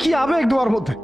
কি আবেগ দোয়ার মধ্যে,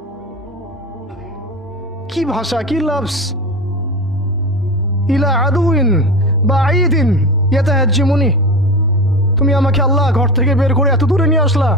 কি ভাষা, কি লফজ। ইলা আদুইন বাঈদিন ইয়াতাহাজ্জিমুনি, তুমি আমাকে আল্লাহ ঘর থেকে বের করে এত দূরে নিয়ে আসলা,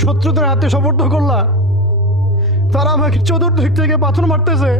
শত্রুদের হাতে সোপর্দ করলা, তারা আমাকে চতুর্দিক থেকে পাথর মারতেছে।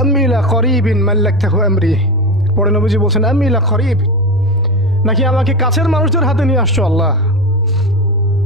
আম্মি লা করিবিন মাল্লাকতাহু আমরি, পরে নবীজি বলছেন আম্মি লা করিব, নাকি আমাকে কাছের মানুষদের হাতে নিয়ে আসছো আল্লাহ?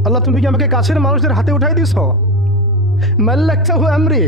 আল্লাহ তুমি কি আমাকে কাছের মানুষদের হাতে উঠাই দিছ? মাল্লাকতাহু আমরি,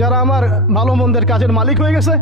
যারা আমার ভালো মন্দের কাজের মালিক হয়ে গেছে।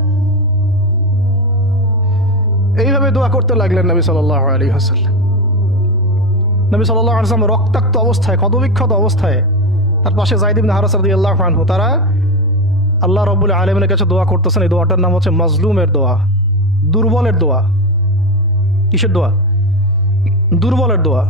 এইভাবে দোয়া করতে লাগলেন নবী সাল্লাল্লাহু আলাইহি ওয়াসাল্লাম। নবী সাল্লাল্লাহু আলাইহি ওয়াসাল্লাম রক্তাক্ত অবস্থায়, ক্ষতবিক্ষত অবস্থায়, তার পাশে যায়েদ ইবনে হারেসা রাদিয়াল্লাহু আনহু, তারা আল্লাহ রাব্বুল আলামিনের কাছে দোয়া করতেছেন। এই দোয়াটার নাম হচ্ছে মাজলুমের দোয়া, দুর্বলের দোয়া। কিসের দোয়া? দুর্বলের দোয়া।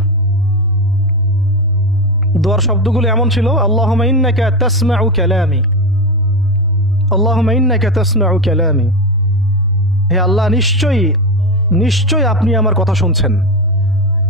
দোয়ার শব্দগুলো এমন ছিল, আল্লাহুম্মা ইন্নাকা তাসমাউ কালামি, আল্লাহুম্মা ইন্নাকা তাসমাউ কালামি, হে আল্লাহ নিশ্চয়ই নিশ্চয়ই আপনি আমার কথা শুনছেন।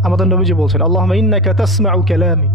আমাদের নবীজি বলছেন আল্লাহুম্মা ইন্নাকা তাসমাউ কালামি,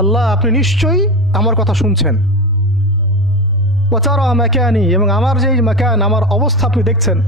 আল্লাহ আপনি নিশ্চয়ই আমার কথা শুনছেন। ওয়া তারা মাকানি, এবং আমার যে মাকান, আমার অবস্থা আপনি দেখছেন।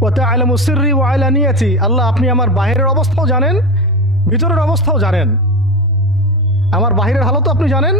ওয়া তা'লামু সিররি ওয়া আলানিয়াতি, আল্লাহ আপনি আমার বাহিরের অবস্থাও জানেন, ভিতরের অবস্থাও জানেন। আমার বাহিরের হালতও আপনি জানেন,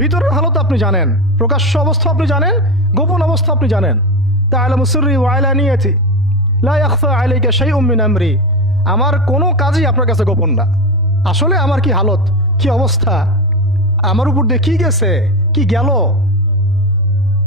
ভিতরের হালতও আপনি জানেন, প্রকাশ্য অবস্থা আপনি জানেন, গোপন অবস্থা আপনি জানেন। তা'লামু সিররি ওয়া আলানিয়াতি লা ইয়াখফা আলাইকা শাইউম মিন আমরি, আমার কোনো কাজই আপনার কাছে গোপন না। আসলে আমার কি হালত, কি অবস্থা, আমার উপর দিয়ে কি গেছে, কি গেল,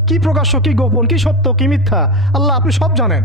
কি প্রকাশ্য, কি গোপন, কি সত্য, কি মিথ্যা, আল্লাহ আপনি সব জানেন।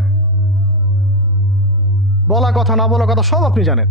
বলা কথা না বলা কথা সব আপনি জানেন।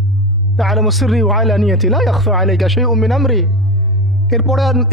তা'লামু সিররি ওয়া আলানিয়াতি লা ইয়াখফা আলাইকা শাইউম মিন আমরি।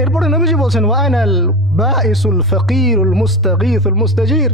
এরপরে নবীজি বলছেন ওয়া আনাল বাঈসুল ফাকিরুল মুস্তাগীসুল মুস্তাজির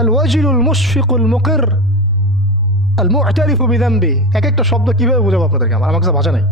আল ওয়াজিলুল মুশফিকুল মুকির আল মু'তারিফু বিযামবি। এক একটা শব্দ কিভাবে বোঝাবো আপনাদেরকে, আমার কাছে ভাষা নাই।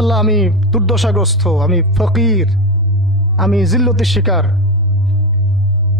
আল্লাহ আমি দুর্দশাগ্রস্ত, আমি ফকির, আমি জিল্লতের শিকার,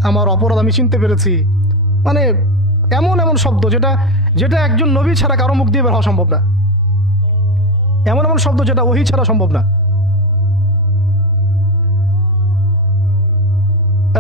আমার অপরাধ আমি চিনতে পেরেছি। মানে এমন এমন শব্দ যেটা যেটা একজন নবী ছাড়া কারো মুখ দিয়ে বের হওয়া সম্ভব না, এমন এমন শব্দ যেটা ওহী ছাড়া সম্ভব না।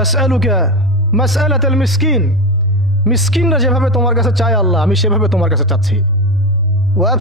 আসআলুকা মাসআলাতাল মিসকিন, মিসকিনরা যেভাবে তোমার কাছে চায় আল্লাহ, আমি সেভাবে তোমার কাছে চাচ্ছি।